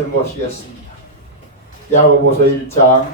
말씀 보시겠습니다. 야고보서 1장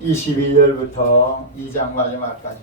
22절부터 2장 마지막까지.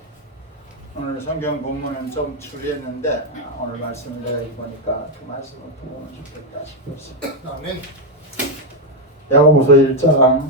오늘 성경 본문은 좀 추리했는데 오늘 말씀을 내가 읽으니까 그 말씀을 보면 좋겠다 싶었습니다. 아멘. 야고보서 1장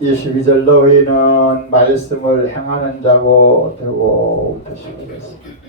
22절 너희는 말씀을 행하는 자고 되고부터 시작하겠습니다.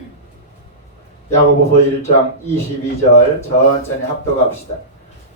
야고보서 1장 22절 천천히 합독합시다.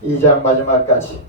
2장 마지막까지.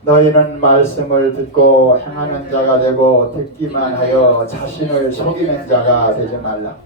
너희는 말씀을 듣고 행하는 자가 되고 듣기만 하여 자신을 속이는 자가 되지 말라.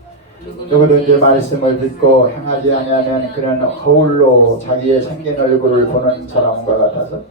누구든지 말씀을 듣고 행하지 아니하면 그는 거울로 자기의 생긴 얼굴을 보는 사람과 같아서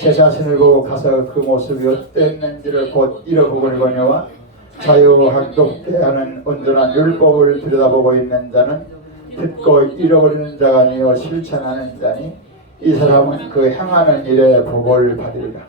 제 자신을 보고 가서 그 모습이 어땠는지를 곧 잃어보거니와 자유학독대 하는 온전한 율법을 들여다보고 있는 자는 듣고 잃어버리는 자가 아니요 실천하는 자니 이 사람은 그 행하는 일에 복을 받으리라.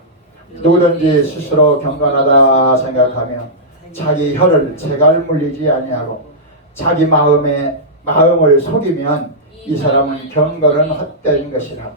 누구든지 스스로 경건하다 생각하며 자기 혀를 재갈 물리지 아니하고 자기 마음을 속이면 이 사람은 경건은 헛된 것이라.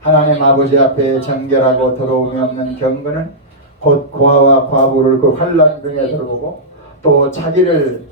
하나님 아버지 앞에 정결하고 더러움이 없는 경건은 곧 고아와 과부를 그 환난 중에 들어보고 또 자기를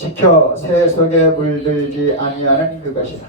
지켜 새 속에 물들지 아니하는 그것이라.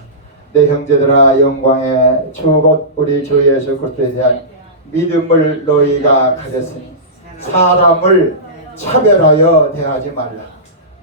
내 형제들아, 영광의 주 곧 우리 주 예수 그리스도에 대한 믿음을 너희가 가졌으니 사람을 차별하여 대하지 말라.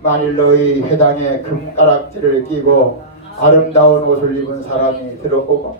만일 너희 회당에 금가락지를 끼고 아름다운 옷을 입은 사람이 들어오고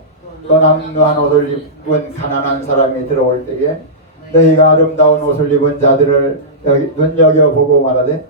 또 남루한 옷을 입은 가난한 사람이 들어올 때에 너희가 아름다운 옷을 입은 자들을 여기 눈여겨보고 말하되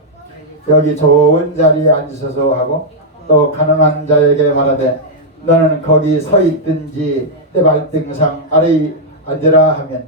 여기 좋은 자리에 앉으소서 하고 또 가난한 자에게 말하되 너는 거기 서 있든지 내 발등상 아래에 앉으라 하면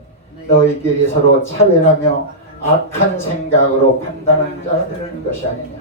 너희끼리 서로 차별하며 악한 생각으로 판단하는 자가 되는 것이 아니냐.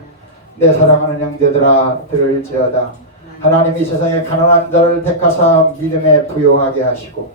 내 사랑하는 형제들아, 들을지어다. 하나님이 세상에 가난한 자를 택하사 믿음에 부요하게 하시고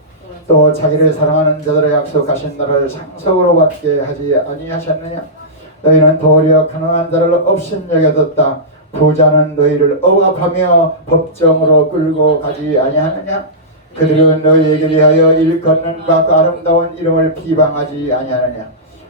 또 자기를 사랑하는 자들의 약속하신 나라를 상속으로 받게 하지 아니하셨느냐. 너희는 도리어 가난한 자를 업신여겨뒀다. 부자는 너희를 억압하며 법정으로 끌고 가지 아니하느냐. 그들은 너희에게 대하여 일컫는 바 그 아름다운 이름을 비방하지 아니하느냐.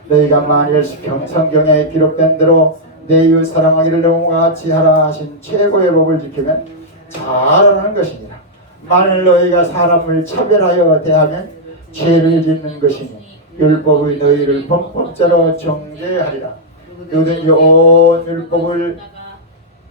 너희가 만일 성경에 기록된 대로 내 이웃 사랑하기를 너무와 같이 하라 하신 최고의 법을 지키면 잘하는 것이니라. 만일 너희가 사람을 차별하여 대하면 죄를 짓는 것이니 율법의 너희를 범법자로 정죄하리라. 누구든지 온 율법을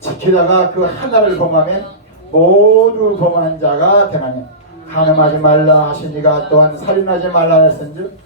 지키다가 그 하나를 범하면 모두 범한 자가 되나니 간음하지 말라 하시니가 또한 살인하지 말라 했은즉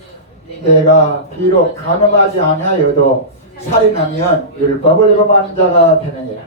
내가 비록 간음하지 아니하여도 살인하면 율법을 범한 자가 되느니라.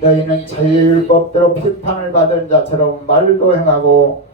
너희는 자유의 율법대로批판을 받은 자처럼 말도 행하고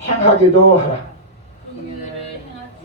행하기도 하라.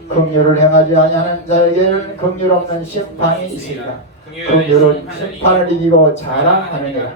긍휼을 행하지 아니하는 자에게는 긍휼 없는 심판이 있으리라. 긍휼은 심판을 이기고 자랑하느니라.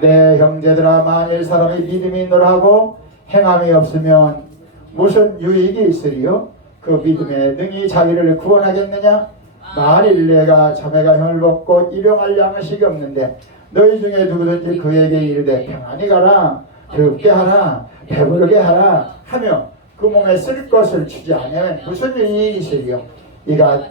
내 형제들아, 만일 사람이 믿음이 있노라고 행함이 없으면 무슨 유익이 있으리요? 그 믿음에 능히 자기를 구원하겠느냐? 만일 내가 자매가 형을 벗고 일용할 양식이 없는데 너희 중에 누구든지 그에게 이르되 평안히 가라, 덥게 하라, 배부르게 하라 하며 그 몸에 쓸 것을 주지 아니하면 무슨 유익이 있으리요? 이와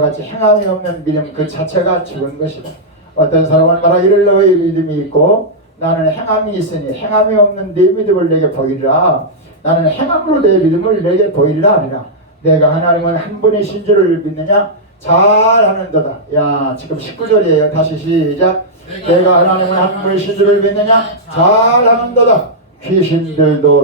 같이 행함이 없는 믿음 그 자체가 죽은 것이다. 어떤 사람은 말하기를 너희 믿음이 있고 나는 행함이 있으니 행함이 없는 내 믿음을 내게 보이리라. 나는 행함으로 내 믿음을 내게 보이리라 하리라. 내가 하나님은 한 분이신 줄을 믿느냐? 잘하는도다. 야, 지금 19절이에요. 다시 시작. 내가 하나님은 한 분이신 줄을 믿느냐? 잘하는도다. 귀신들도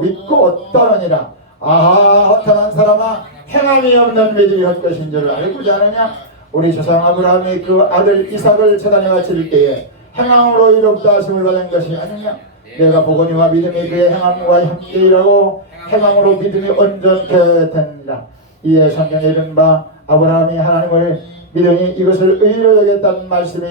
믿고 떠느니라. 아하, 허탄한 사람아, 행함이 없는 믿음이 헛것인 줄을 알고자 하느냐? 우리 조상 아브라함이 그 아들 이삭을 처단해 바칠 때에 행함으로 이롭다 하심을 받은 것이 아니냐. 내가 보거니와 믿음이 그의 행함과 함께 일하고 행함으로 믿음이 온전케 되느니라. 이에 성경에 이른바 아브라함이 하나님을 믿으니 이것을 의로 여겼다는 말씀이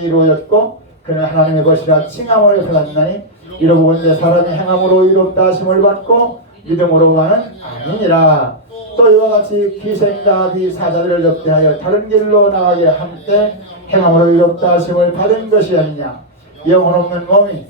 이루어졌고 그는 하나님의 것이라 칭함을 받았나니 이로보건대 사람이 행함으로 이롭다 하심을 받고 믿음으로만은 아니니라. 또 이와 같이 기생과 비사자들을 접대하여 다른 길로 나가게 함때 행함으로 이롭다 하심을 받은 것이 아니냐. 영혼 없는 몸이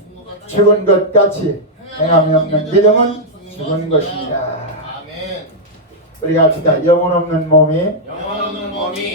죽은 것 같이 행함이 없는 믿음은 죽은 것이니라. 우리가 합시다. 영혼 없는 몸이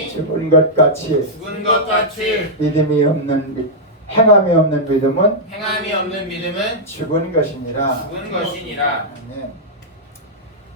죽은 것 같이 믿음이 없는 행함이 없는 믿음은 죽은 것이니라. 아멘.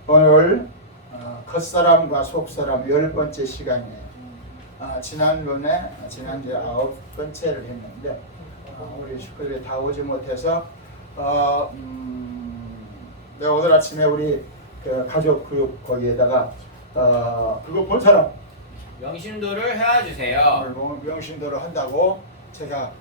오늘 겉사람과 속사람 10번째 시간이에요. 지난주에 9번째를 했는데 우리 식구들이 다 오지 못해서 내가 오늘 아침에 우리 그 가족 그룹 거기에다가 그거 본 사람 명심도를 해와주세요. 오늘 명심도를 한다고 제가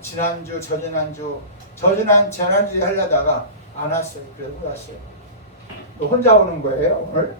지난주에 하려다가 안 왔어요. 그래서 못 왔어요. 또 혼자 오는 거예요 오늘?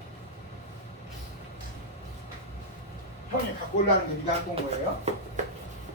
형이 갖고 오려는 게 네가 갖고 온 거예요?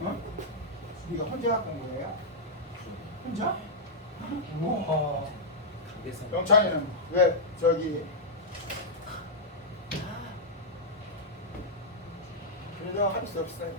어? 네가 혼자 갖고 온 거예요? 혼자? 우와. 영찬이는 왜 저기 그래도 할 수 없어요.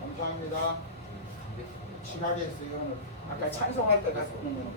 감사합니다. 지각이 했어요 오늘. 아까 찬송할 때 갖고 오는 건데.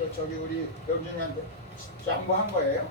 왜 저기 우리 영준이한테 양보한 거예요?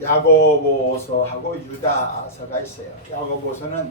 야고보서하고 유다서가 있어요. 야고보서는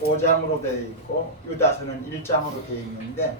5장으로 되어 있고 유다서는 1장으로 되어 있는데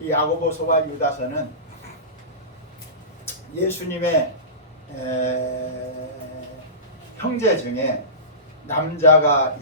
이 야고보서와 유다서는 예수님의 형제 중에 남자가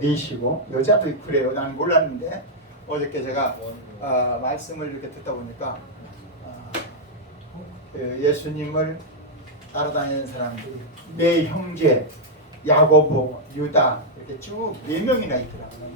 넷이고 여자도 있고 그래요. 난 몰랐는데 어저께 제가 말씀을 이렇게 듣다 보니까 예수님을 따라다니는 사람들이 네 형제 야고보, 유다 이렇게 쭉 4명이나 있더라고요.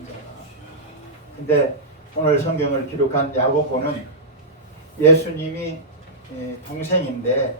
근데 오늘 성경을 기록한 야고보는 예수님이 동생인데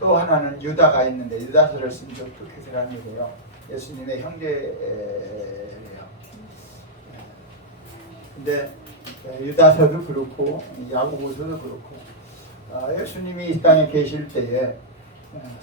또 하나는 유다가 있는데 유다서를 쓴 적 그렇게 사람이래요. 예수님의 형제래요. 근데 유다서도 그렇고 야고보서도 그렇고 예수님이 이 땅에 계실 때에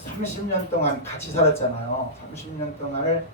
30년 동안 같이 살았잖아요. 30년 동안을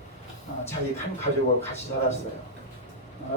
자기 한 가족으로 같이 살았어요.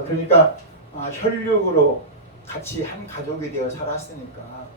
그러니까 혈육으로 같이 한 가족이 되어 살았으니까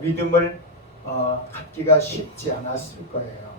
믿음을 갖기가 쉽지 않았을 거예요.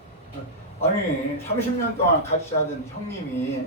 아니 30년 동안 같이 살던 형님이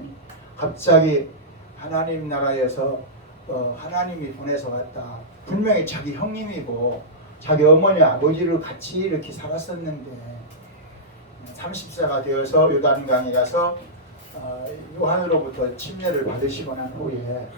갑자기 하나님 나라에서 하나님이 보내서 왔다. 분명히 자기 형님이고 자기 어머니 아버지를 같이 이렇게 살았었는데 30세가 되어서 요단강에 가서 요한으로부터 침례를 받으시고 난 후에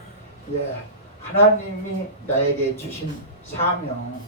하나님이 나에게 주신 사명,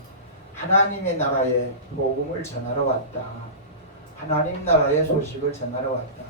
하나님의 나라의 복음을 전하러 왔다. 하나님 나라의 소식을 전하러 왔다.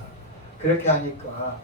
그렇게 하니까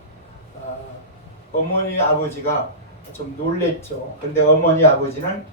어머니 아버지가 좀 놀랬죠. 근데 어머니 아버지는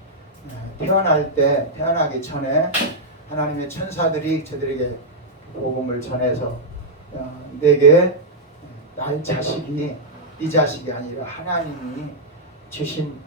태어나기 전에 하나님의 천사들이 저들에게 복음을 전해서 내게 날 자식이 네 자식이 아니라 하나님이 주신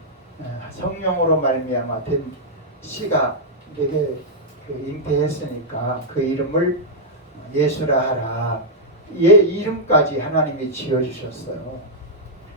성령으로 말미암아 된 씨가 내게 잉태했으니까 그 이름을 예수라 하라. 얘 이름까지 하나님이 지어주셨어요.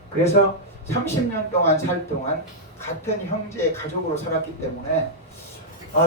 그래서 30년 동안 살 동안 같은 형제의 가족으로 살았기 때문에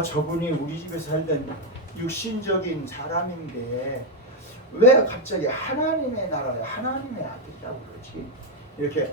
저분이 우리 집에서 살던 육신적인 사람인데 왜 갑자기 하나님의 나라에 하나님의 아들이라고 그러지? 이렇게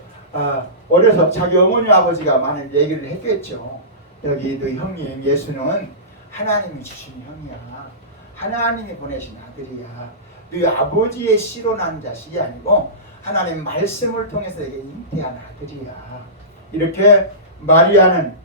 어려서 자기 어머니 아버지가 많은 얘기를 했겠죠. 여기 너 형님 예수는 하나님이 주신 형이야. 하나님이 보내신 아들이야. 너 아버지의 씨로 난 자식이 아니고 하나님 말씀을 통해서 이게 잉태한 아들이야. 이렇게 마리아는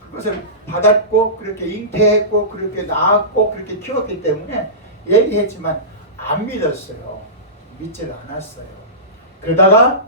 그것을 받았고 그렇게 잉태했고 그렇게 낳았고 그렇게 키웠기 때문에 얘기했지만 안 믿었어요. 믿지를 않았어요. 그러다가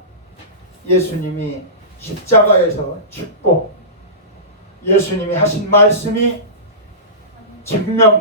예수님이 십자가에서 죽고 예수님이 하신 말씀이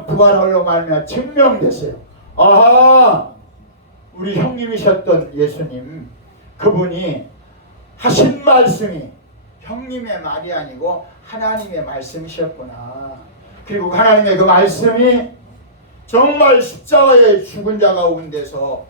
부활로 말미암아 증명됐어요. 아하, 우리 형님이셨던 예수님, 그분이 하신 말씀이 형님의 말이 아니고 하나님의 말씀이셨구나. 그리고 하나님의 그 말씀이 정말 십자가에 죽은 자 가운데서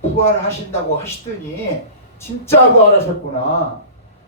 부활하신다고 하시더니 진짜 부활하셨구나.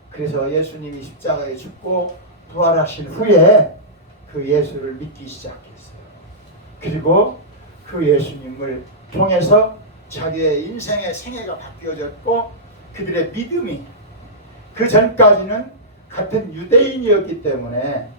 그래서 예수님이 십자가에 죽고 부활하신 후에 그 예수를 믿기 시작했어요. 그리고 그 예수님을 통해서 자기의 인생의 생애가 바뀌어졌고 그들의 믿음이 그 전까지는 같은 유대인이었기 때문에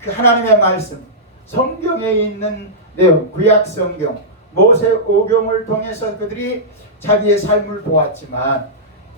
그 하나님의 말씀, 성경에 있는 내용, 구약 성경, 모세 오경을 통해서 그들이 자기의 삶을 보았지만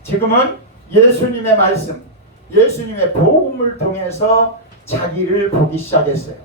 지금은 예수님의 말씀, 예수님의 복음을 통해서 자기를 보기 시작했어요.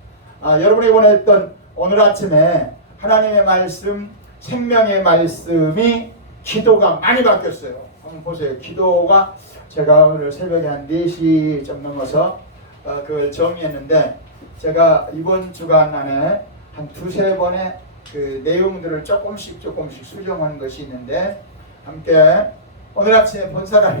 여러분이 보냈던 오늘 아침에 하나님의 말씀, 생명의 말씀이 기도가 많이 바뀌었어요. 한번 보세요. 기도가 제가 오늘 새벽에 한 4시 좀 넘어서 그걸 정리했는데 제가 이번 주간 안에 한 2-3번의 그 내용들을 조금씩 수정한 것이 있는데 함께 오늘 아침에 본 사람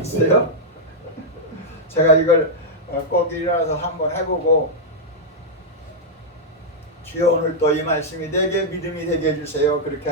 있어요? 제가 이걸 꼭 일어나서 한번 해보고 주여 오늘 또 이 말씀이 내게 믿음이 되게 해주세요. 그렇게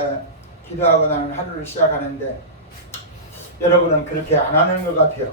기도하고 나는 하루를 시작하는데 여러분은 그렇게 안 하는 것 같아요.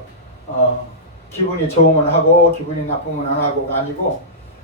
기분이 좋으면 하고 기분이 나쁘면 안 하고가 아니고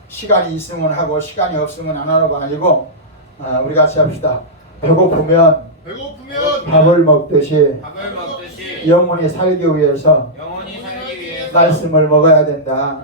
시간이 있으면 하고 시간이 없으면 안 하고가 아니고 우리 같이 합시다. 배고프면 밥을 먹듯이 영혼이 살기 위해서 말씀을 먹어야 된다.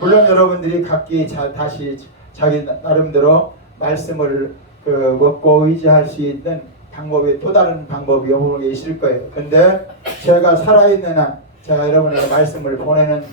물론 여러분들이 각기 다시 자기 나름대로 말씀을 먹고 의지할 수 있는 방법이 또 다른 방법이 여러분에게 있을 거예요. 근데 제가 살아있는 한 제가 여러분에게 말씀을 보내는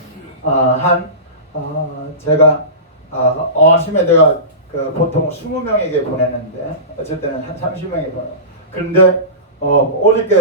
제가 아침에 내가 보통 20명에게 보냈는데 어쩔 때는 한 30명에게 보내요. 그런데 어저께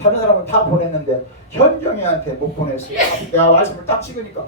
다른 사람은 다 보냈는데 현경이한테 못 보냈어요. 내가 말씀을 딱 찍으니까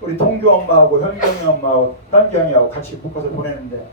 우리 동규 엄마하고 현경이 엄마하고 현경이하고 같이 묶어서 보내는데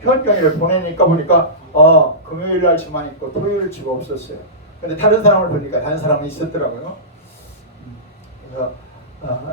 현경이를 보내니까 보니까 금요일 날치만 있고 토요일 치가 없었어요. 근데 다른 사람을 보니까 다른 사람이 있었더라고요. 그래서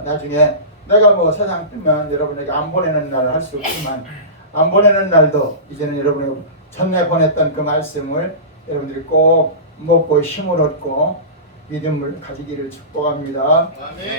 나중에 내가 뭐 세상 뜨면 여러분에게 안 보내는 날을 할 수 없지만 안 보내는 날도 이제는 여러분이 전에 보냈던 그 말씀을 여러분들이 꼭 먹고 힘을 얻고 믿음을 가지기를 축복합니다.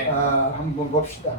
한번 봅시다.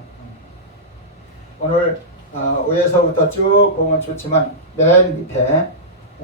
오늘 5에서부터 쭉 보면 좋지만 맨 밑에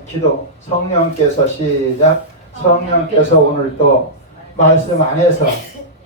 기도 성령께서 시작. 성령께서 오늘 또 말씀 안에서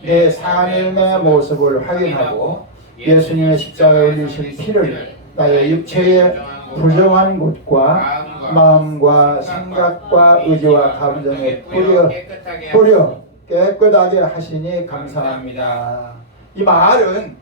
내 삶의 모습을 확인하고 예수님의 십자가에 흘리신 피를 나의 육체의 부정한 곳과 마음과 생각과 의지와 감정에 뿌려 깨끗하게 하시니 감사합니다. 이 말은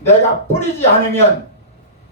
내가 뿌리지 않으면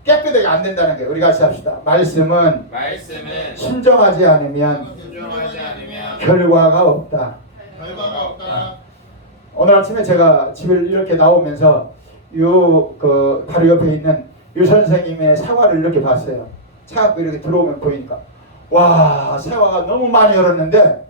깨끗하게 안 된다는 거예요. 우리 같이 합시다. 말씀은 순종하지 않으면 결과가 없다. 오늘 아침에 제가 집을 이렇게 나오면서 바로 옆에 있는 유 선생님의 사과를 이렇게 봤어요. 차 이렇게 들어오면 보이니까 와, 사과가 너무 많이 열었는데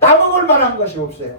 따먹을 만한 것이 없어요.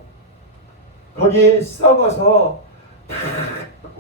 거기 썩어서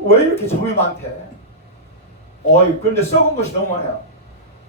왜 이렇게 점이 많대? 그런데 썩은 것이 너무 많아요.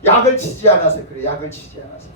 약을 치지 않아서 그래. 약을 치지 않아서.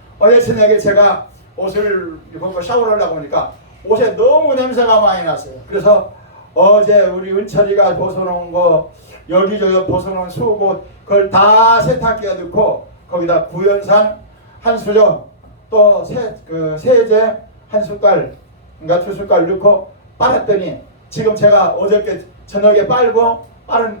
어제 저녁에 제가 옷을 입고 샤워를 하려고 하니까 옷에 너무 냄새가 많이 났어요. 그래서 어제 우리 은철이가 벗어놓은 거 여기저기 벗어놓은 속옷 그걸 다 세탁기에 넣고 거기다 구연산 한 수저 또 세제 한 숟갈 그러니까 2숟갈 넣고 빨았더니 지금 제가 어저께 저녁에 빨고 빠른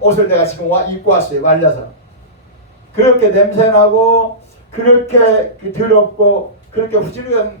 옷을 내가 지금 입고 왔어요. 말려서. 그렇게 냄새나고 그렇게 더럽고 그렇게 후질근한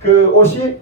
그 옷이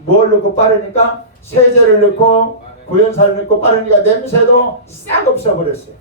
뭘 넣고 빠르니까 세제를 넣고 구연산을 넣고 빠르니까 냄새도 싹 없어버렸어요.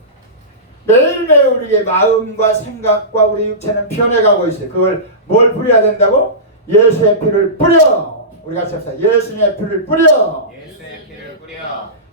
매일매일 우리의 마음과 생각과 우리 육체는 변해가고 있어요. 그걸 뭘 뿌려야 된다고? 예수의 피를 뿌려. 우리 같이 합시다. 예수님의 피를 뿌려.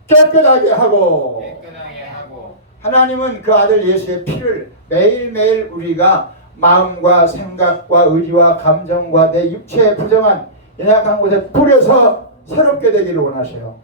깨끗하게 하고. 하나님은 그 아들 예수의 피를 매일매일 우리가 마음과 생각과 의지와 감정과 내 육체에 부정한 연약한 곳에 뿌려서 새롭게 되기를 원하셔요.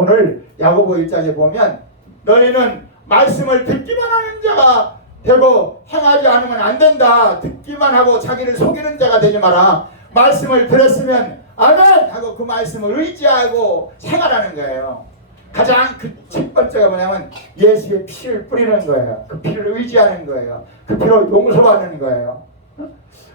오늘 야고보 1장에 보면 너희는 말씀을 듣기만 하는 자가 되고 행하지 않으면 안 된다. 듣기만 하고 자기를 속이는 자가 되지 마라. 말씀을 들었으면 아멘 하고 그 말씀을 의지하고 생활하는 거예요. 가장 그 첫 번째가 뭐냐면 예수의 피를 뿌리는 거예요. 그 피를 의지하는 거예요. 그 피로 용서받는 거예요.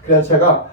그래서 제가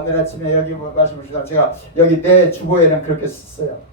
오늘 아침에 여기 말씀을 주다 제가 여기 내 주보에는 그렇게 썼어요.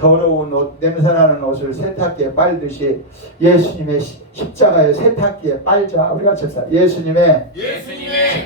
더러운 옷, 냄새나는 옷을 세탁기에 빨듯이 예수님의 십자가에 세탁기에 빨자. 우리가 쳤어요. 예수님의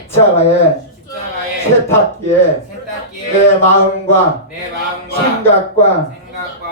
십자가에 세탁기에 내 마음과 생각과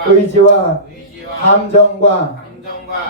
의지와 감정과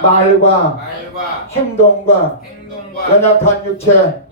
말과 행동과 연약한 육체,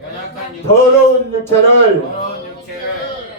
더러운 육체를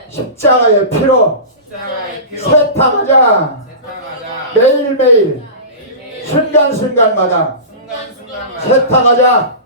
십자가의 피로 세탁하자. 매일매일 순간순간마다 세탁하자.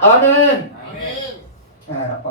아멘.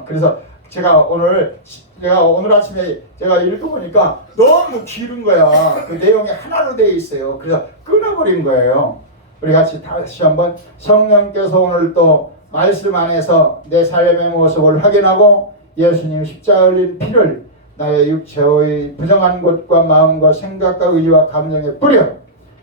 그래서 제가 오늘 아침에 제가 읽어보니까 너무 길은 거야. 그 내용이 하나로 되어 있어요. 그래서 끊어버린 거예요. 우리 같이 다시 한번 성령께서 오늘 또 말씀 안에서 내 삶의 모습을 확인하고 예수님 십자가 흘린 피를 나의 육체의 부정한 것과 마음과 생각과 의지와 감정에 뿌려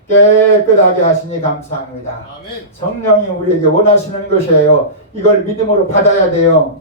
깨끗하게 하시니 감사합니다. 아멘. 성령이 우리에게 원하시는 것이에요. 이걸 믿음으로 받아야 돼요.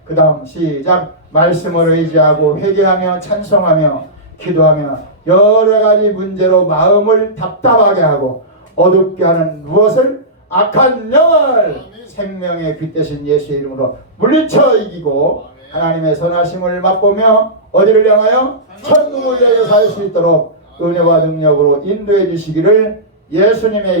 그 다음 시작. 말씀을 의지하고 회개하며 찬송하며 기도하며 여러 가지 문제로 마음을 답답하게 하고 어둡게 하는 무엇을 악한 영을 생명의 빛 대신 예수의 이름으로 물리쳐 이기고 하나님의 선하심을 맛보며 어디를 향하여 천국을 위하여 살 수 있도록 은혜와 능력으로 인도해 주시기를 예수님의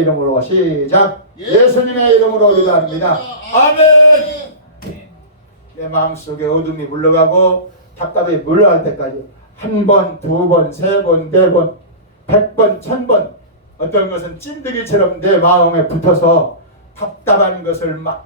이름으로 시작. 예수님의 이름으로 기도합니다. 아멘. 내 마음속에 어둠이 물러가고 답답이 물러갈 때까지 한 번, 두 번, 세 번, 네 번, 100번, 1000번 어떤 것은 찐득이처럼 내 마음에 붙어서 답답한 것을 막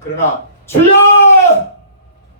그러나 주여!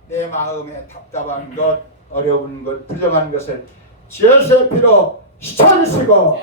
내 마음에 답답한 것, 어려운 것, 부정한 것을 예수의 피로 씻어주시고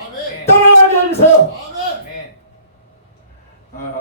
떠나가게 해주세요.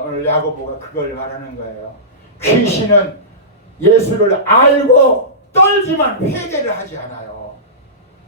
오늘 야고보가 그걸 말하는 거예요. 귀신은 예수를 알고 떨지만 회개를 하지 않아요.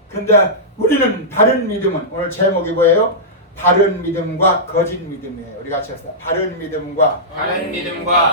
근데 우리는 바른 믿음은 오늘 제목이 뭐예요? 바른 믿음과 거짓 믿음이에요. 우리 같이 합시다. 바른 믿음과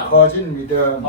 거짓 믿음.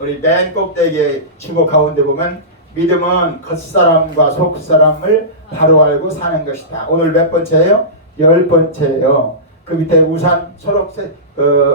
우리 맨 꼭대기에 주보 가운데 보면 믿음은 겉사람과 속사람을 바로 알고 사는 것이다. 오늘 몇 번째예요? 10번째예요. 그 밑에 우산, 초록색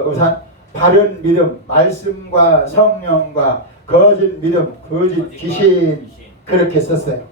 우산, 바른 믿음, 말씀과 성령과 거짓 믿음, 거짓 귀신 그렇게 썼어요.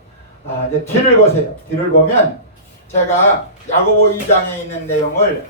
이제 뒤를 보세요. 뒤를 보면 제가 야고보 2장에 있는 내용을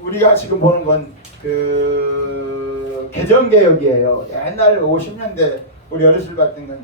우리가 지금 보는 건 그 개정개혁이에요. 옛날 50년대 우리 어렸을 때 봤던 건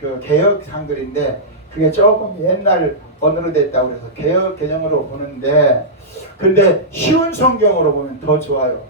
그 개혁상들인데 그게 조금 옛날 언어로 됐다고 그래서 개혁 개정으로 보는데 근데 쉬운 성경으로 보면 더 좋아요.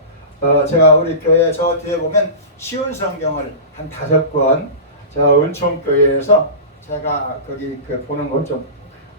제가 우리 교회 저 뒤에 보면 쉬운 성경을 한 5권 저 은총교회에서 제가 거기 그 보는 걸 좀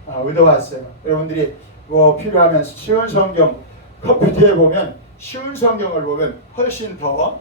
얻어왔어요. 여러분들이 뭐 필요하면 쉬운 성경 컴퓨터에 보면 쉬운 성경을 보면 훨씬 더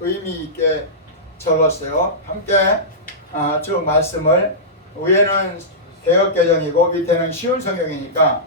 의미 있게 적었어요. 함께 쭉 말씀을 위에는 개혁개정이고 밑에는 쉬운 성경이니까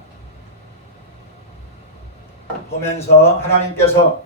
보면서 하나님께서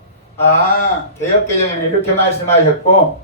개혁개정에는 이렇게 말씀하셨고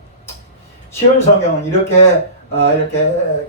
쉬운 성경은 이렇게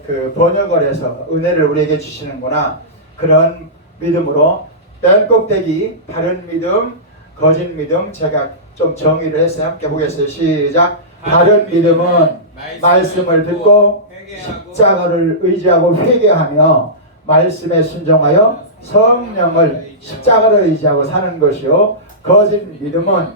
그 번역을 해서 은혜를 우리에게 주시는구나. 그런 믿음으로 맨 꼭대기 바른 믿음, 거짓 믿음 제가 좀 정의를 해서 함께 보겠어요. 시작. 바른 믿음은 말씀을 듣고 십자가를 의지하고 회개하며 말씀에 순종하여 성령을 십자가를 의지하고 사는 것이요. 거짓 믿음은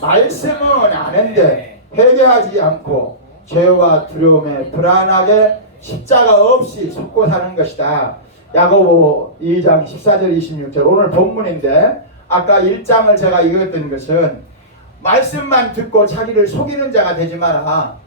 말씀은 아는데 회개하지 않고 죄와 두려움에 불안하게 십자가 없이 속고 사는 것이다. 야고보 2장 14절 26절 오늘 본문인데 아까 1장을 제가 읽었던 것은 말씀만 듣고 자기를 속이는 자가 되지 마라.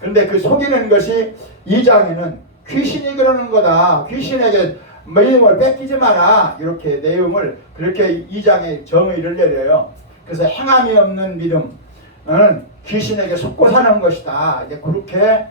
그런데 그 속이는 것이 2장에는 귀신이 그러는 거다. 귀신에게 믿음을 뺏기지 마라. 이렇게 내용을 그렇게 2장에 정의를 내려요. 그래서 행함이 없는 믿음은 귀신에게 속고 사는 것이다. 이제 그렇게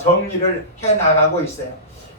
정리를 해 나가고 있어요.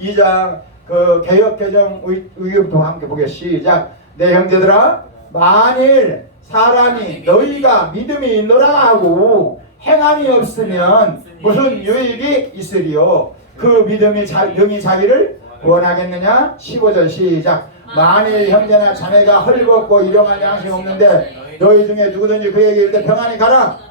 2장 그 개역개정 의견도 함께 보겠습니다. 시작. 내 형제들아, 만일 사람이 너희가 믿음이 있노라 하고 행함이 없으면 무슨 유익이 있으리요? 그 믿음이 능히 자기를 구원하겠느냐? 15절 시작. 만일 형제나 자매가 헐벗고 일용할 양심이 없는데 너희 중에 누구든지 그에게 이르되 평안히 가라,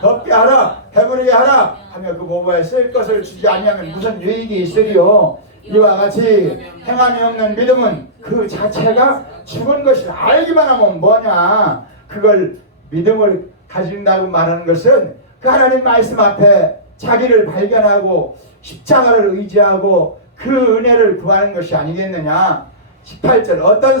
덥게 하라, 배부르게 하라 하며 그 보고에 쓸 것을 주지 아니하면 무슨 유익이 있으리요? 이와 같이 행함이 없는 믿음은 그 자체가 죽은 것을 알기만 하면 뭐냐? 그걸 믿음을 가진다고 말하는 것은 그 하나님 말씀 앞에 자기를 발견하고 십자가를 의지하고 그 은혜를 구하는 것이 아니겠느냐? 18절 어떤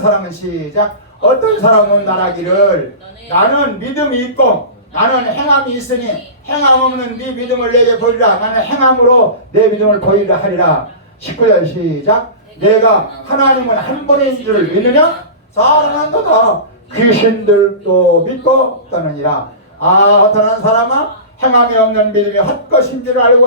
사람은 시작. 어떤 사람은 말하기를 나는 믿음이 있고 나는 행함이 있으니 행함 없는 네 믿음을 내게 보이라. 나는 행함으로 내 믿음을 보이라 하리라. 19절 시작. 내가 하나님은 한 분인 줄 믿느냐? 사랑한도다. 귀신들도 믿고 떠느니라. 어떤 한 사람아 행함이 없는 믿음이 헛것인 줄 알고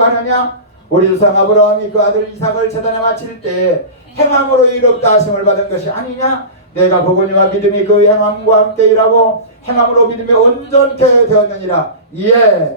하느냐? 우리 조상 아브라함이 그 아들 이삭을 제단에 바칠 때 행함으로 의롭다 하심을 받은 것이 아니냐? 내가 보거니와 믿음이 그 행함과 함께 일하고 행함으로 믿음이 온전케 되었느니라. 이에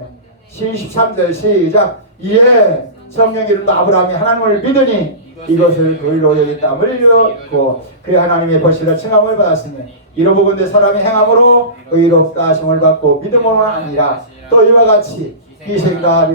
23절 시작. 이에 성령이 이름도 아브라함이 하나님을 믿으니 이것을 의로 여겼다을 이루었고 그의 하나님의 벌시라 칭함을 받았으니 이로보건대 사람이 행함으로 의롭다 하심을 받고 믿음으로는 아니라 또 이와 같이 희생과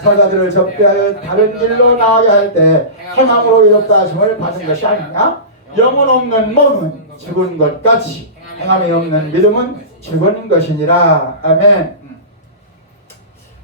사자들을 접대하여 다른 길로 나아가게 할 때 행함으로 의롭다 하심을 받은 것이 아니냐? 영혼 없는 몸은 죽은 것 같이 행함이 없는 믿음은 죽은 것이니라. 아멘.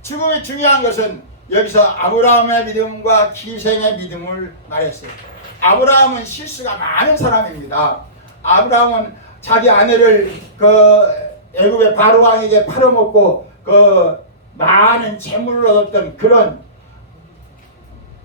죽음이 중요한 것은 여기서 아브라함의 믿음과 기생의 믿음을 말했어요. 아브라함은 실수가 많은 사람입니다. 아브라함은 자기 아내를 그 애굽의 바로 왕에게 팔아먹고 그 많은 재물을 얻었던 그런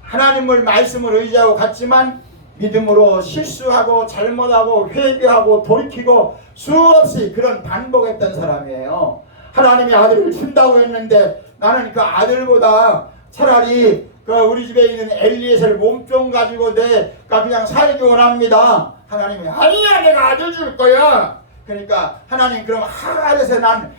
하나님을 말씀을 의지하고 갔지만 믿음으로 실수하고 잘못하고 회개하고 돌이키고 수없이 그런 반복했던 사람이에요. 하나님이 아들을 준다고 했는데 나는 그 아들보다 차라리 그 우리 집에 있는 엘리에셀 몸종 가지고 내가 그냥 살기 원합니다. 하나님이 아니야, 내가 아들 줄 거야. 그러니까 하나님 그럼 하갈에서 난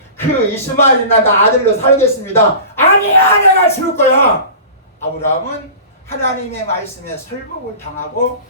그 이스마엘이나 나 아들로 살겠습니다. 아니야, 내가 줄 거야. 아브라함은 하나님의 말씀에 설복을 당하고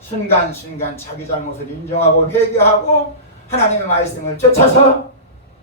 순간순간 자기 잘못을 인정하고 회개하고 하나님의 말씀을 쫓아서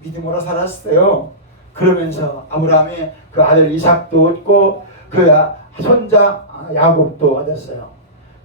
믿음으로 살았어요. 그러면서 아브라함이 그 아들 이삭도 얻고 그 손자 야곱도 얻었어요.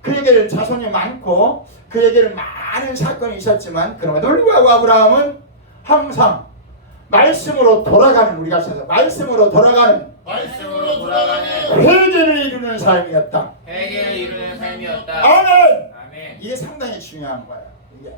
그에게는 자손이 많고 그에게는 많은 사건이 있었지만 그럼에도 불구하고 아브라함은 항상 말씀으로 돌아가는, 우리가 찾아서 말씀으로 돌아가는 회개를 이루는 삶이었다. 회개를 이루는 삶이었다. 아멘. 아멘. 이게 상당히 중요한 거예요. 이게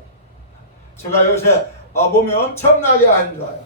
제가 요새 몸이 엄청나게 안 좋아요.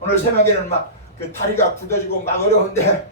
오늘 새벽에는 막 그 다리가 굳어지고 막 어려운데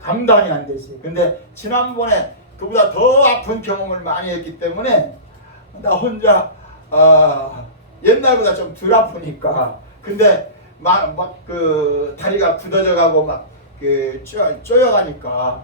감당이 안 되지. 근데 지난번에 그보다 더 아픈 경험을 많이 했기 때문에 나 혼자 옛날보다 좀 덜 아프니까. 근데 막 그 다리가 굳어져 가고 막 그 쪼여가니까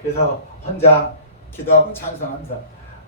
그래서 혼자 기도하고 찬송하면서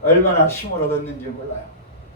얼마나 힘을 얻었는지 몰라요.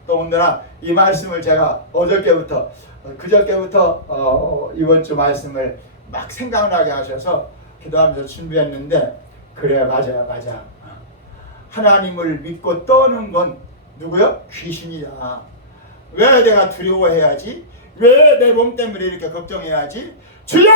또 오늘은 이 말씀을 제가 그저께부터 이번 주 말씀을 막 생각나게 하셔서 기도하면서 준비했는데 그래, 맞아. 하나님을 믿고 떠는 건 누구요? 귀신이야. 왜 내가 두려워해야지? 왜 내 몸 때문에 이렇게 걱정해야지? 주여!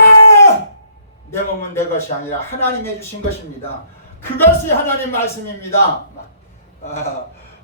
내 몸은 내 것이 아니라 하나님이 해주신 것입니다. 그것이 하나님 말씀입니다.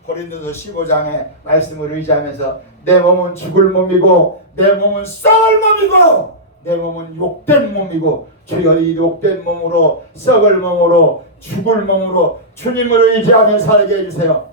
고린도서 15장의 말씀을 의지하면서 내 몸은 죽을 몸이고 내 몸은 썩을 몸이고 내 몸은 욕된 몸이고 주여 이 욕된 몸으로 썩을 몸으로 죽을 몸으로 주님을 의지하며 살게 해주세요.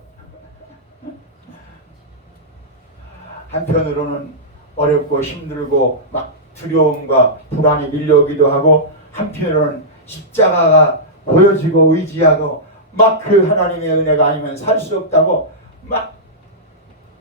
한편으로는 어렵고 힘들고 막 두려움과 불안이 밀려오기도 하고 한편으로는 십자가가 보여지고 의지하고 막 그 하나님의 은혜가 아니면 살 수 없다고 막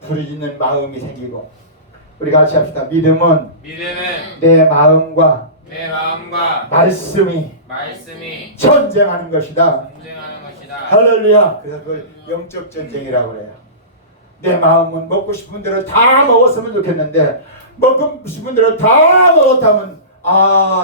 부르짖는 마음이 생기고, 우리 같이 합시다. 믿음은 내 마음과 말씀이 전쟁하는 것이다. 할렐루야. 그래서 그걸 영적 전쟁이라고 그래요. 내 마음은 먹고 싶은 대로 다 먹었으면 좋겠는데 먹고 싶은 대로 다 먹었다면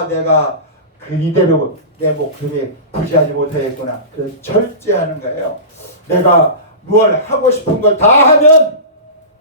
내가 이대로 내 목숨이 부지하지 못하겠구나. 그래서 절제하는 거예요. 내가 뭘 하고 싶은 걸 다 하면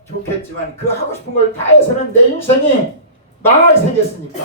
좋겠지만 그 하고 싶은 걸 다 해서는 내 인생이 망할 생겼으니까.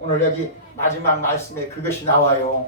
오늘 여기 마지막 말씀에 그것이 나와요.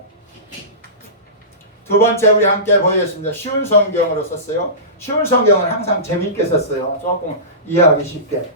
두 번째 우리 함께 보겠습니다. 쉬운 성경으로 썼어요. 쉬운 성경은 항상 재미있게 썼어요. 조금 이해하기 쉽게.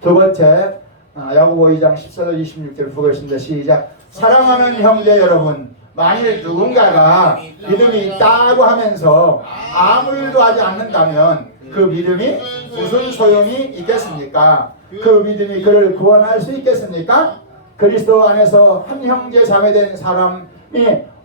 두 번째 야고보 2장 14절 26절 보겠습니다. 시작. 사랑하는 형제 여러분, 만일 누군가가 믿음이 있다고 하면서 아무 일도 하지 않는다면 그 믿음이 무슨 소용이 있겠습니까? 그 믿음이 그를 구원할 수 있겠습니까? 그리스도 안에서 한 형제 자매된 사람이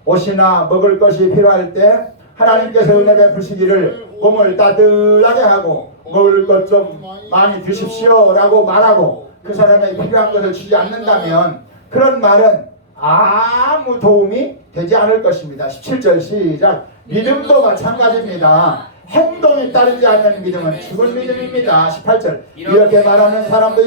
옷이나 먹을 것이 필요할 때 하나님께서 은혜 베푸시기를 몸을 따뜻하게 하고 먹을 것 좀 많이 드십시오 라고 말하고 그 사람에게 필요한 것을 주지 않는다면 그런 말은 아무 도움이 되지 않을 것입니다. 17절 시작. 믿음도 마찬가지입니다. 행동이 따르지 않는 믿음은 죽은 믿음입니다. 18절. 이렇게 말하는 사람도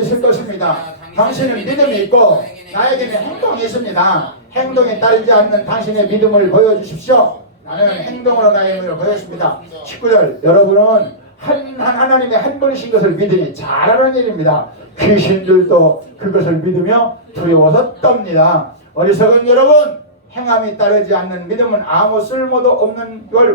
있을 것입니다. 당신은 믿음이 있고 나에게는 행동이 있습니다. 행동에 따르지 않는 당신의 믿음을 보여주십시오. 나는 행동으로 나의 믿음을 보여줍니다. 19절. 여러분은 하나님의 한 분이신 것을 믿으니 잘하는 일입니다. 귀신들도 그것을 믿으며 두려워서 떱니다. 어리석은 여러분, 행함이 따르지 않는 믿음은 아무 쓸모도 없는 걸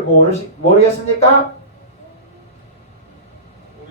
모르겠습니까?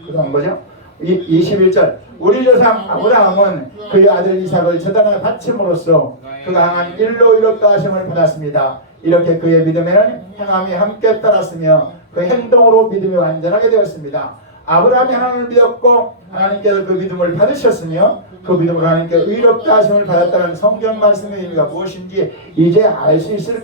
그런 거죠. 21절. 우리 조상 아브라함은 그의 아들 이삭을 제단에 바침으로써 그가 행한 일로 이롭다 하심을 받았습니다. 이렇게 그의 믿음에는 행함이 함께 따랐으며 그 행동으로 믿음이 완전하게 되었습니다. 아브라함이 하나님을 믿었고 하나님께서 그 믿음을 받으셨으며 그 믿음으로 하나님께 의롭다 하심을 받았다는 성경 말씀의 의미가 무엇인지 이제 알 수 있을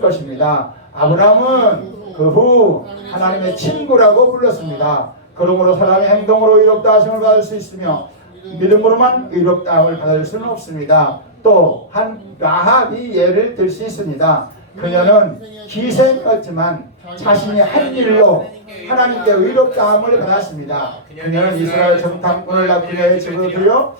것입니다. 아브라함은 그 후 하나님의 친구라고 불렀습니다. 그러므로 사람의 행동으로 의롭다 하심을 받을 수 있으며 믿음으로만 의롭다 함을 받을 수는 없습니다. 또 한 라합이 예를 들 수 있습니다. 그녀는 기생이었지만 자신이 한 일로 하나님께 의롭다함을 받았습니다. 그녀는 이스라엘 정탐꾼을 납치해 집어들여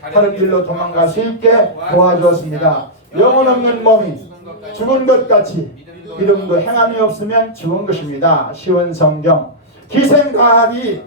다른 길로 도망갈 수 있게 도와주었습니다. 영혼 없는 몸이 죽은 것 같이 믿음도 행함이 없으면 죽은 것입니다. 쉬운 성경. 기생가합이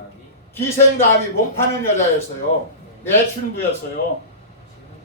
몸 파는 여자였어요. 내춘부였어요.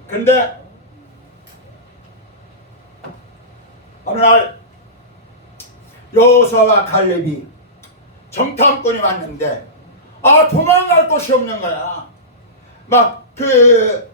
근데 어느 날 여호수아와 갈렙이 정탐꾼이 왔는데 도망갈 곳이 없는 거야. 막 그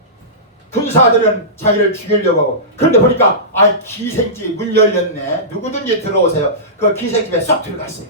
군사들은 자기를 죽이려고 하고, 그런데 보니까 기생집 문 열렸네. 누구든지 들어오세요. 그 기생집에 쏙 들어갔어요.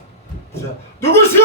그래서 누구시오?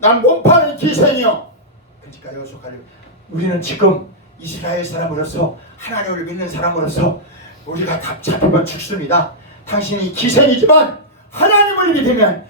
난 몸 파는 기생이요. 그러니까 여호수아 갈렙이 우리는 지금 이스라엘 사람으로서 하나님을 믿는 사람으로서 우리가 답 잡히면 죽습니다. 당신이 기생이지만 하나님을 믿으면,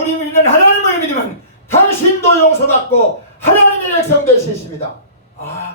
우리 믿는 하나님을 믿으면 당신도 용서받고 하나님의 백성 될 수 있습니다.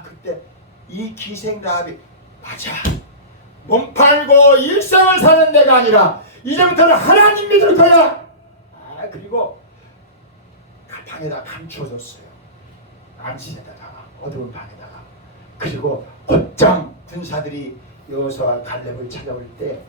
그때 이 기생 라합이 맞아. 몸 팔고 일상을 사는 데가 아니라 이제부터는 하나님 믿을 거야. 그리고 방에다 감춰줬어요. 안식에다가 어두운 방에다가. 그리고 곧장 군사들이 여호수아와 갈렙을 찾아올 때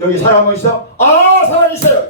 여기 사람은 있어? 사람 있어요.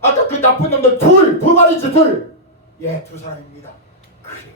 아까 그 나쁜 놈들 두 마리지 둘. 예, 두 사람입니다. 그래요.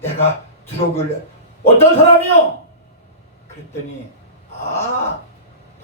내가 들어오길래 어떤 사람이요? 그랬더니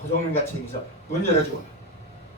도둑님 같이 생겨서 문 열어주고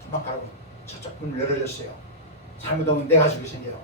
도망가라고 저쪽 문을 열어줬어요. 잘못하면 내가 죽게 생겨요.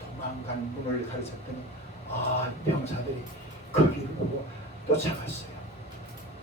도망간 문을 가르쳤더니 병사들이 거기를 보고 쫓아갔어요.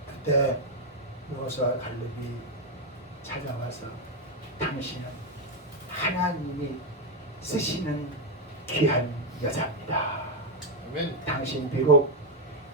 그때 여호수아 갈렙이 찾아와서 당신은 하나님이 쓰시는 귀한 여자입니다. 당신 비록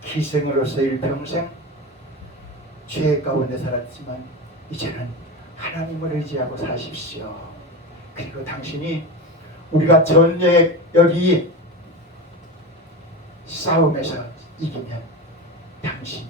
기생으로서 일평생 죄 가운데 살았지만 이제는 하나님을 의지하고 사십시오. 그리고 당신이 우리가 전쟁에 여기 싸움에서 이기면 당신이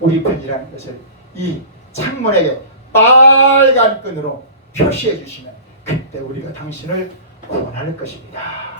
우리 편이라는 것을 이 창문에게 빨간 끈으로 표시해 주시면 그때 우리가 당신을 구원할 것입니다.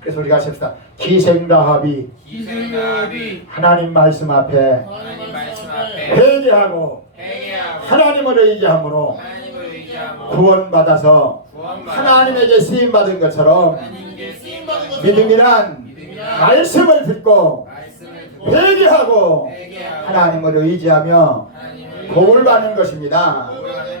그래서 우리가 합시다. 기생라합이 기생나비 하나님 말씀 앞에 하나님 말씀 앞에 회개하고 회개하고 하나님을 의지함으로 하나님을 의지하고 구원받아서 구원받아 하나님에게 쓰임받은 것처럼 하나님께 쓰임받은 것처럼 믿음이란 믿음이란 말씀을 듣고 말씀을 듣고 회개하고 회개하고 하나님을 의지하며 하나님을 복을 받는 것입니다. 구원하는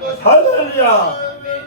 것입니다. 할렐루야. 아멘.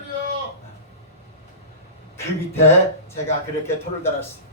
그 밑에 제가 그렇게 토를 달았어요.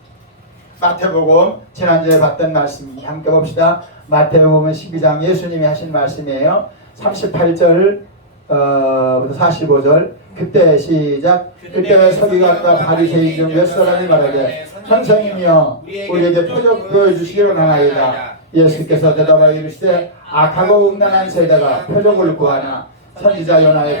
마태복음 지난주에 봤던 말씀 함께 봅시다. 마태복음 12장 예수님이 하신 말씀이에요. 38절 부터 45절. 그때 시작. 그때 서기관과 바리새인 중 몇 사람이 말하되 선생님이여 우리에게 표적 보여주시기를 원하나이다. 예수께서 대답하여 이르시되 악하고 음란한 세대가 표적을 구하나 선지자 요나의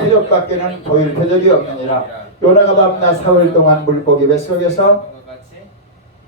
표적밖에는 보일 표적이 없느니라. 요나가 밤낮 사흘 동안 물고기 뱃속에서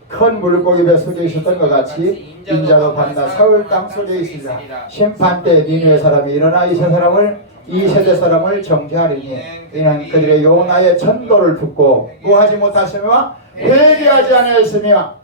큰 물고기 뱃속에 있었던 것 같이 인자도 밤낮 사흘 땅 속에 있으리라. 심판 때 니느웨 사람이 일어나 이 세대 사람을 정죄하리니 이는 그들의 요나의 전도를 듣고 구하지 못하시며 회개하지 않았으며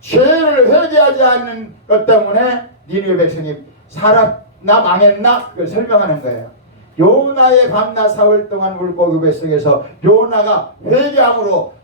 죄를 회개하지 않는 것 때문에 니느웨 백성이 살았나 망했나 그걸 설명하는 거예요. 요나의 밤낮 사흘 동안 물고기 뱃속에서 요나가 회개함으로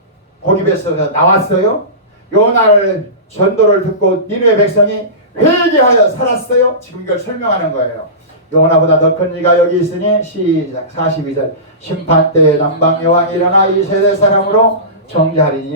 고기 뱃속에서 나왔어요. 요나를 전도를 듣고 니느웨 백성이 회개하여 살았어요. 지금 이걸 설명하는 거예요. 요나보다 더 큰 이가 여기 있으니 시작 42절 심판 때에 남방 여왕이 일어나 이 세대 사람으로 정죄하리니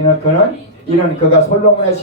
이는 그가 솔로몬의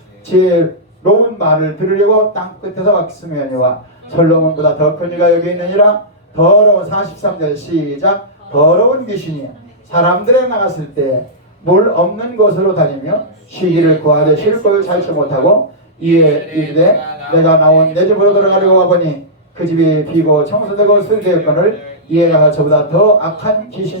지혜로운 말을 들으려고 땅 끝에서 왔으며니와 솔로몬보다 더 큰 이가 여기 있느니라. 더러운 43절 시작 더러운 귀신이 사람들에 나갔을 때 물 없는 곳으로 다니며 쉬기를 구하되 쉴 곳을 찾지 못하고 이에 이르되 내가 나온 내 집으로 들어가려고 와보니 그 집이 비고 청소되고 쓸되었거늘 이에 가서 저보다 더 악한 귀신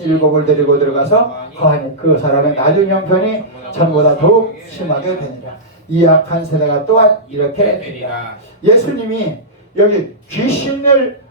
7을 데리고 들어가서 거하니 그 사람의 나중 형편이 전보다 더욱 심하게 되니라. 이 악한 세대가 또한 이렇게 되리라. 예수님이 여기 귀신을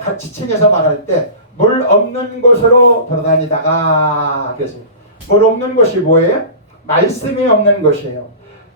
같이 층에서 말할 때 물 없는 곳으로 돌아다니다가 그랬어요. 물 없는 곳이 뭐예요? 말씀이 없는 곳이에요.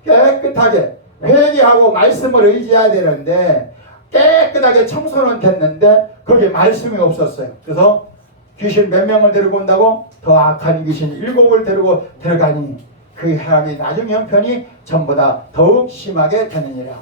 깨끗하게 회개하고 말씀을 의지해야 되는데 깨끗하게 청소는 됐는데 거기에 말씀이 없었어요. 그래서 귀신 몇 명을 데리고 온다고? 더 악한 귀신 7을 데리고 들어가니 그 사람이 나중 형편이 전보다 더욱 심하게 되느니라.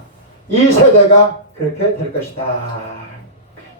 이 세대가 그렇게 될 것이다.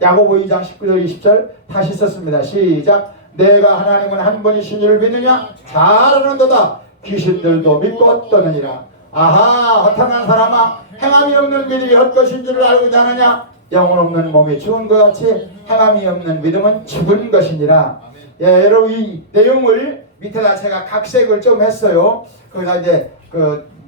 야고보 2장 19절 20절 다시 썼습니다. 시작. 내가 하나님은 한 분이신 이를 믿느냐? 잘 아는도다. 귀신들도 믿고 떠느니라. 아하 허탄한 사람아 행함이 없는 믿음이 헛것인 줄을 알고 자느냐? 영혼 없는 몸이 죽은 것 같이 행함이 없는 믿음은 죽은 것이니라. 예, 여러분 이 내용을 밑에다 제가 각색을 좀 했어요. 거기다 이제 그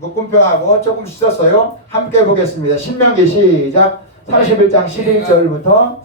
묶음표하고 조금씩 썼어요. 함께 보겠습니다. 신명기 시작. 31장 11절부터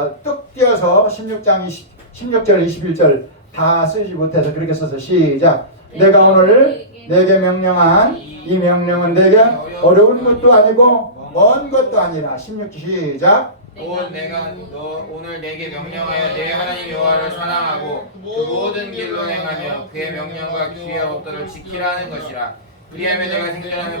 뚝 띄어서 16절 21절 다 쓰지 못해서 그렇게 써서 시작. 내가 오늘 내게 명령한 이 명령은 내게 어려운 것도 아니고 먼 것도 아니라 16절 시작. 곧 내가 너 오늘 내게 명령하여 내 하나님 여호와를 사랑하고 그 모든 길로 행하며 그의 명령과 규례 법도를 지키라는 것이라. 그리하면 내가 생존하며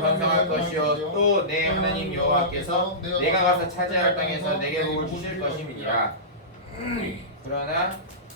번성할 것이요 또 내 하나님 여호와께서 내가 가서 차지할 땅에서 내게 복을 주실 것임이니라. 그러나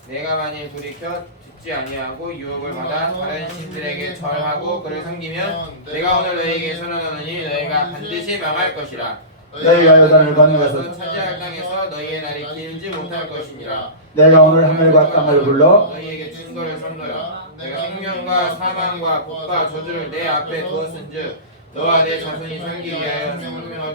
내가 만일 돌이켜 듣지 아니하고 유혹을 받아 다른 신들에게 절하고 그를 섬기면 내가 오늘 너희에게 선언하노니 너희가 반드시 망할 것이라. 너희가 요단을 건너가서 차지할 땅에서 너희의 날이 길지 못할 것이니라. 내가 오늘 하늘과 땅을 불러 너희에게 증거를 선도하라. 내가 생명과 사망과 복과 저주를 내 앞에 두었은즉 너와 내 자손이 살기 위하여 생명을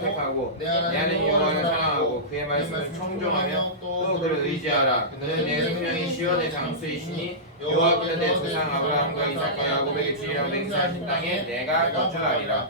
택하고 내 하나님 여호와를 사랑하고 그의 말씀을 청종하며 또 그를 의지하라. 그는 내 생명이시여 내 장수이시니 여호와께서 내 조상 아브라함과 이삭과 야곱에게 주리라고 맹세하신 땅에 내가 거주하리라.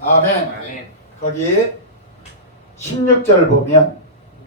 아멘. 아멘. 거기 16절 보면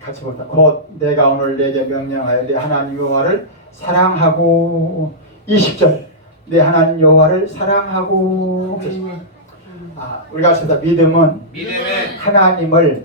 같이 봅니다. 곧 내가 오늘 내게 명령하여 내 하나님 여호와를 사랑하고 20절 내 하나님 여호와를 사랑하고 우리가 찾아 믿음은 하나님을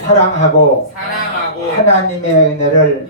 사랑하고 하나님의 은혜를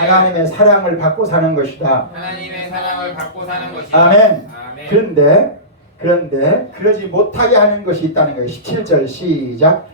하나님의 사랑을 받고 사는 것이다. 아멘. 그런데 그러지 못하게 하는 것이 있다는 거예요. 17절 시작.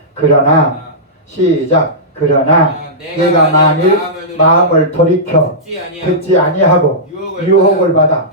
그러나 내가 만일 마음을 돌이켜 듣지 아니하고 유혹을 받아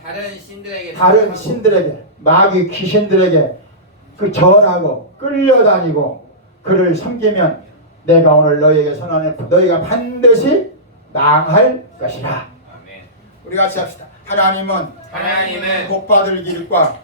다른 신들에게 마귀 귀신들에게 절하고 끌려다니고 그를 섬기면 내가 오늘 너희에게 선언해 너희가 반드시 망할 것이라. 우리가 같이 합시다. 하나님은 복받을 길과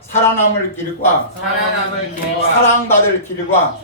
살아남을 길과 사랑받을 길과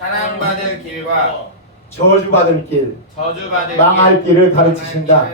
저주받을 길 망할 길을 가르치신다.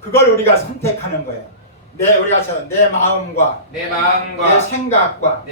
그걸 우리가 선택하는 거예요. 우리가 내 마음과 내 생각과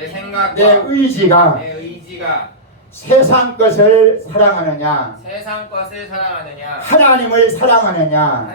내 의지가 세상 것을 사랑하느냐 하나님을 사랑하느냐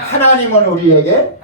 하나님은 우리에게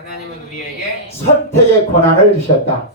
선택의 권한을 주셨다.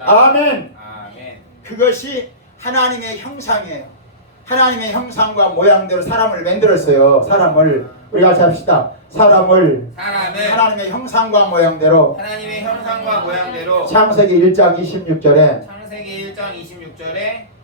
아멘. 그것이 하나님의 형상이에요. 하나님의 형상과 모양대로 사람을 만들었어요. 우리 같이 합시다. 사람을 하나님의 형상과 모양대로 창세기 1장 26절에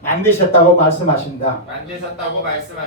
만드셨다고 말씀하신다.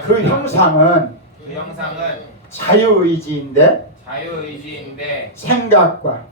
그 형상은 자유의지인데 생각과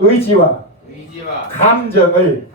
의지와 감정을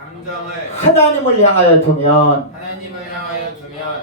하나님을 향하여 두면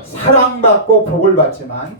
사랑받고 복을 받지만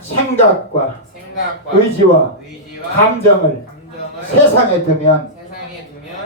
생각과 의지와 감정을 세상에 두면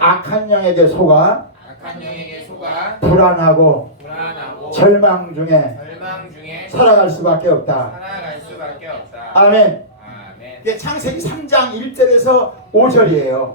악한 영에게 속아 불안하고 절망 중에 살아갈 수밖에 없다. 아멘. 이게 창세기 3장 1절에서 5절이에요.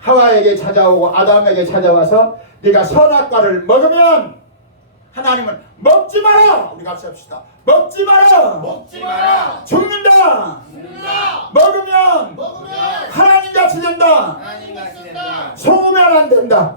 하와에게 찾아오고 아담에게 찾아와서 네가 선악과를 먹으면 하나님은 먹지 마라. 우리 같이 합시다. 먹지 마라. 죽는다. 먹으면 하나님같이 된다. 속으면 안 된다.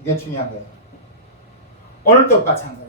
이게 중요한 거예요. 오늘도 마찬가지예요.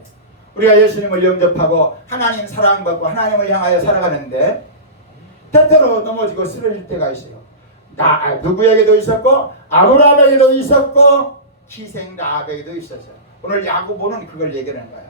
우리가 예수님을 영접하고 하나님 사랑받고 하나님을 향하여 살아가는데 때때로 넘어지고 쓰러질 때가 있어요. 누구에게도 있었고 아브라함에게도 있었고 기생 라합에게도 있었어요. 오늘 야고보는 그걸 얘기하는 거예요.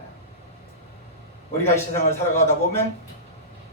우리가 이 세상을 살아가다 보면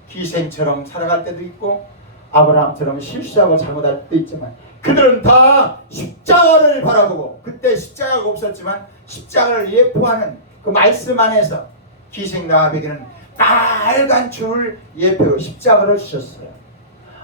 기생처럼 살아갈 때도 있고 아브라함처럼 실수하고 잘못할 때도 있지만 그들은 다 십자가를 바라보고 그때 십자가가 없었지만 십자가를 예표하는 그 말씀 안에서 기생 라합에게는 빨간 줄을 예표로 십자가를 주셨어요.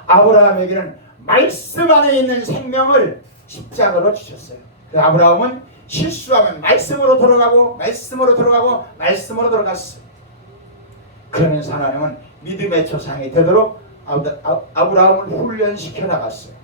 아브라함에게는 말씀 안에 있는 생명을 십자가로 주셨어요. 아브라함은 실수하면 말씀으로 돌아갔어요. 그러면서 하나님은 믿음의 조상이 되도록 아브라함을 훈련시켜 나갔어요.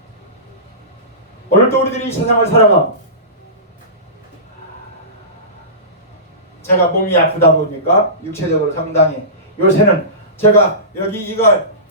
오늘도 우리들이 이 세상을 살아가 제가 몸이 아프다 보니까 육체적으로 상당히 요새는 제가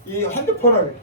이 핸드폰을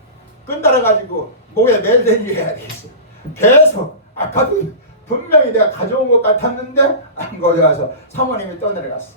끈달아 가지고 목에 멜대기 해야 되겠어요. 계속 아까도 분명히 내가 가져온 것 같았는데 안 가져와서 사모님이 떠내려갔어.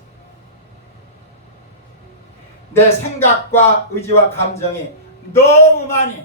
내 생각과 의지와 감정이 너무 많이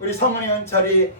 우리 성은이 은철이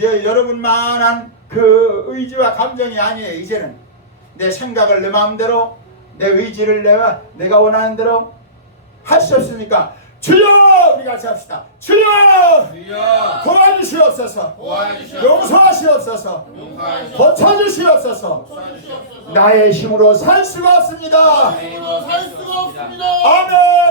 여러분만한 그 의지와 감정이 아니에요. 이제는 내 생각을 내 마음대로 내 의지를 내가 원하는 대로 할 수 없으니까 주여 우리 같이 합시다. 주여 도와주시옵소서. 용서하시옵소서. 고쳐주시옵소서. 나의 힘으로 살 수가 없습니다. 아멘.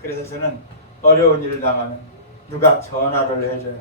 그래서 저는 어려운 일을 당하면 누가 전화를 해줘요.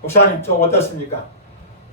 목사님 좀 어떻습니까?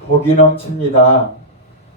복이 넘칩니다.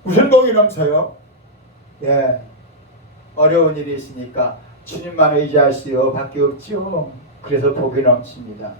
무슨 복이 넘쳐요? 어려운 일이 있으니까 주님만 의지할 수 밖에 없죠. 그래서 복이 넘칩니다.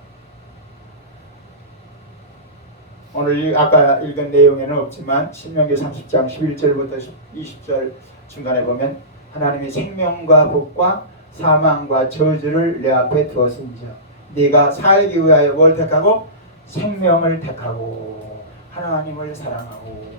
오늘 아까 읽은 내용에는 없지만 신명기 30장 11절부터 20절 중간에 보면 하나님이 생명과 복과 사망과 저주를 내 앞에 두었은지라 네가 살기 위하여 뭘 택하고 생명을 택하고 하나님을 사랑하고.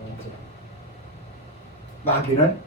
마귀는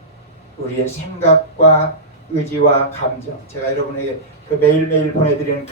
우리의 생각과 의지와 감정, 제가 여러분에게 그 매일매일 보내드리는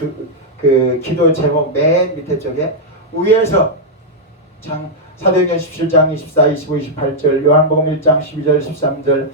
그 기도 제목 맨 밑에 쪽에 위에서 사도행전 17장 24, 25, 28절, 요한복음 1장 12절, 13절,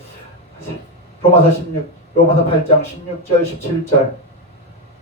로마서 8장 16절, 17절,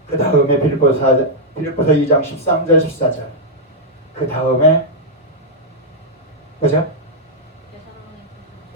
그 다음에 빌립보서 2장 13절, 14절, 그 다음에 뭐죠?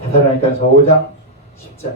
데살로니가서 5장 10절.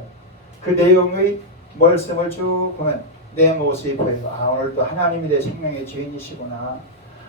그 내용의 말씀을 쭉 보면 내 모습이 보여요. 아, 오늘 또 하나님이 내 생명의 주인이시구나.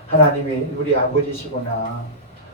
하나님이 우리 아버지시구나.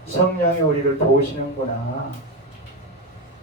성령이 우리를 도우시는구나.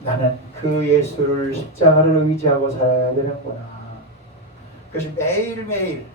나는 그 예수를 십자가를 의지하고 살아야 되는구나. 그것이 매일매일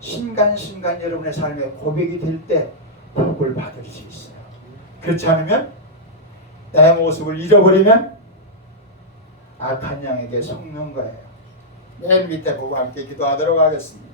순간순간 여러분의 삶에 고백이 될 때 복을 받을 수 있어요. 그렇지 않으면 내 모습을 잃어버리면 악한 양에게 속는 거예요. 맨 밑에 보고 함께 기도하도록 하겠습니다.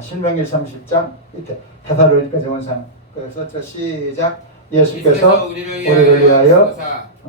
신명기 30장 밑에 데살로니가 전서 그래서 시작. 예수께서 우리를 위하여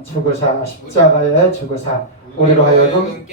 죽으사 십자가에 죽으사 우리로 하여금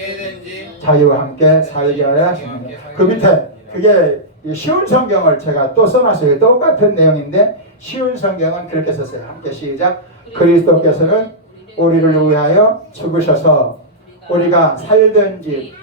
자유와 함께 살게 하려 하십니다. 그 밑에 그게 쉬운 성경을 제가 또 써놨어요. 똑같은 내용인데 쉬운 성경은 그렇게 썼어요. 함께 시작. 그리스도께서는 우리를 위하여 죽으셔서 우리가 살든지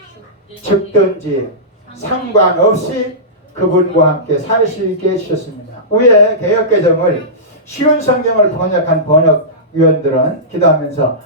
죽든지 상관없이 그분과 함께 살 수 있게 해주셨습니다. 위에 개역개정을 쉬운 성경을 번역한 번역위원들은 기도하면서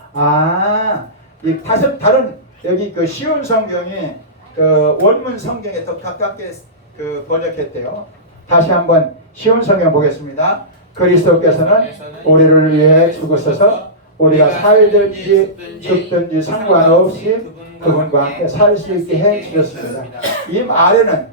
이 다른 여기 그 쉬운 성경이 그 원문 성경에 더 가깝게 그 번역했대요. 다시 한번 쉬운 성경 보겠습니다. 그리스도께서는 우리를 위해 죽으셔서 우리가 살든지 죽든지 상관없이 그분과 함께 살 수 있게 해 주셨습니다. 이 말에는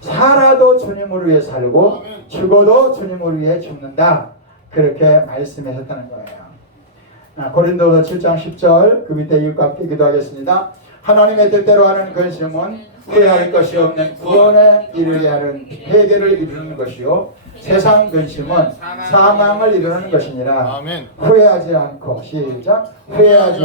살아도 주님을 위해 살고 죽어도 주님을 위해 죽는다. 그렇게 말씀하셨다는 거예요. 고린도서 7장 10절 그 밑에 이웃과 함께 기도하겠습니다. 하나님의 뜻대로 하는 근심은 후회할 것이 없는 구원에 이르게 하는 회개를 이루는 것이요 세상 근심은 사망을 이루는 것이니라. 아멘. 후회하지 않고 시작. 후회하지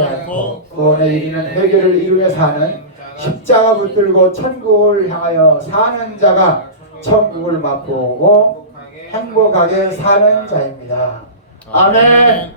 않고 구원에 이르는 회개를 이루며 사는 십자가 붙들고 천국을 향하여 사는 자가 천국을 맛보고 행복하게 사는 자입니다. 아멘.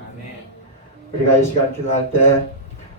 우리가 이 시간 기도할 때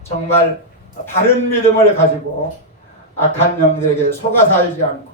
정말 바른 믿음을 가지고 악한 영들에게 속아 살지 않고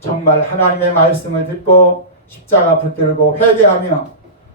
정말 하나님의 말씀을 듣고 십자가 붙들고 회개하며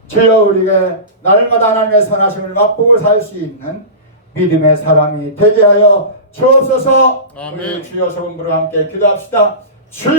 주여 우리에게 날마다 하나님의 선하심을 맛보고 살 수 있는 믿음의 사람이 되게 하여 주옵소서. 아멘. 우리 주여 소금부로 함께 기도합시다.